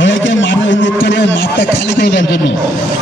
সবাইকে মাঠে অনুরোধ করবো মাঠটা খালি করে দেওয়ার জন্য।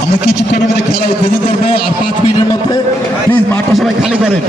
আমরা কিছুক্ষণের মধ্যে খেলা উদ্বোধন করবো, আর 5 মিনিটের মধ্যে প্লিজ মাঠটা সবাই খালি করেন।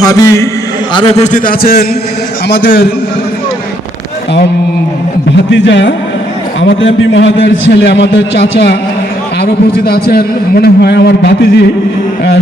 ভাবি আরো উপস্থিত আছেন আমাদের ভাতিজা, আমাদের এমপি মহোদয়ের ছেলে, আমাদের চাচা আরো উপস্থিত আছেন, মনে হয় আমার ভাতিজি।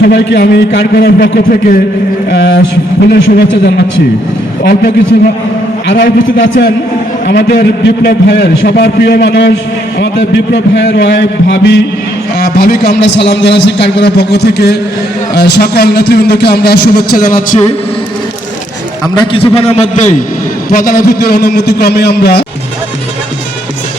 সবাইকে আমি কাঠগড়ার পক্ষ থেকে ফুলের শুভেচ্ছা জানাচ্ছি। অল্প কিছু আরো উপস্থিত আছেন আমাদের বিপ্লব ভাইয়ের, সবার প্রিয় মানুষ, আমাদের বিপ্লব ভাইয়ের ওয়াইফ ভাবিকে আমরা সালাম জানাচ্ছি কাঠগড়ার পক্ষ থেকে। সকল নেতৃবৃন্দকে আমরা শুভেচ্ছা জানাচ্ছি। আমরা কিছুক্ষণের মধ্যেই প্রধান অতিথির অনুমতি ক্রমে আমরা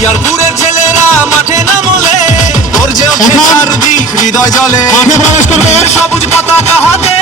ইয়ারপুরের ছেলেরা মাঠে নামলে গর্জে ওঠে চারদিক হৃদয় জলে, মাঠে প্রবেশ করবে সবুজ পতাকা হাতে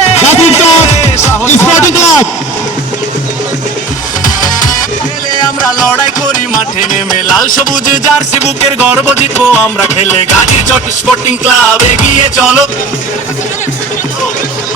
আমরা লড়াই করি মাঠে নেমে, লাল সবুজ জার্সি বুকের গর্ব জিতবো আমরা খেলে। গাজীর চট স্পোর্টিং ক্লাব এগিয়ে চলো,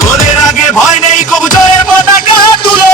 গোলের আগে ভয় নেই, কবু জয়ের পতাকা তুলো।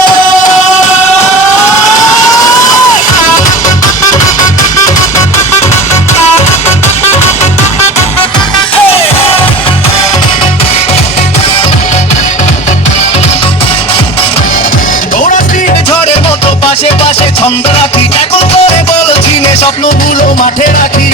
পাশে পাশে ছন্দ রাখি, ট্যাকল করে বল চিনে স্বপ্নগুলো মাঠে রাখি।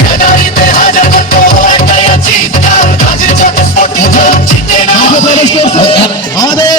আমাদের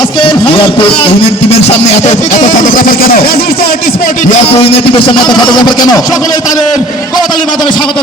আজকের ইউনিয়ন টিমের সামনে এত ফটোগ্রাফার কেন? ইউনিয়ন টিমের সামনে এত ফটোগ্রাফার কেন? সকলে তাদের করতালির মাধ্যমে স্বাগত।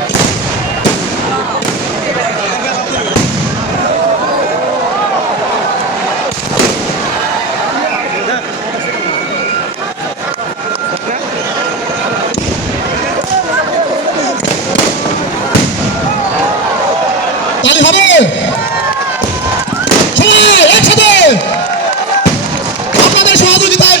আপনাদের সহযোগিতায়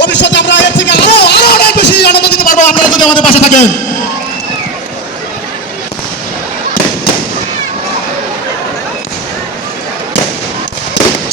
ভবিষ্যতে আমরা এর থেকে আরো অনেক বেশি আনন্দ দিতে পারবো, আপনারা যদি আমাদের পাশে থাকেন।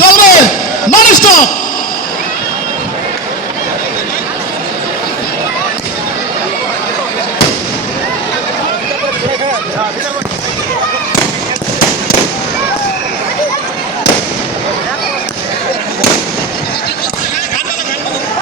চলবে non stop.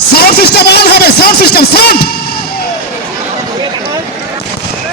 Sound system on হবে, সাউন্ড সিস্টেম সাউন্ড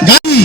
গাড়ি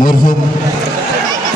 মরহুম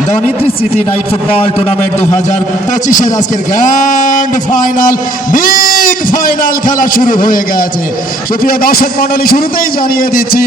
দনিত্রী স্মৃতি নাইট ফুটবল টুর্নামেন্ট 2025-এর আজকের গ্র্যান্ড ফাইনাল, বিগ ফাইনাল খেলা শুরু হয়ে গেছে। সুপ্রিয় দর্শক মণ্ডলী, শুরুতেই জানিয়ে দিচ্ছি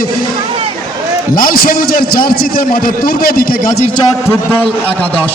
লাল সবুজের জার্সিতে মাঠের পূর্ব দিকে গাজীর চট ফুটবল একাদশ,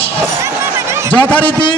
যথারীতি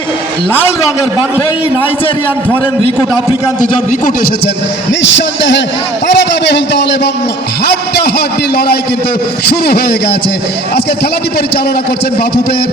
লাল রঙের Bangladeshi Nigerian foreign recruit African দুজন রিক্রুট এসেছেন। নিঃসন্দেহে তারকাবহুল দল এবং হাড্ডাহাড্ডি লড়াই কিন্তু শুরু হয়ে গেছে। আজকে খেলাটি পরিচালনা করছেন বাফুফের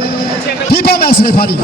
ফিফা ম্যাচ রেফারি,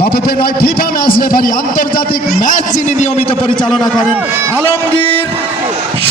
বাফুফে নয় ফিফা ম্যাচ রেফারি, আন্তর্জাতিক ম্যাচ যিনি নিয়মিত পরিচালনা করেন আলমগীর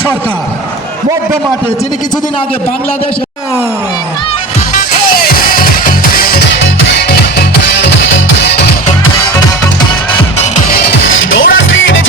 সরকার। মধ্য মাঠে যিনি কিছুদিন আগে বাংলাদেশ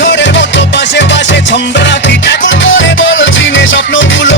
ঝড়ের মতো পাশে পাশে ছন্দ রাখি ট্যাকল করে বল চিনে স্বপ্নগুলো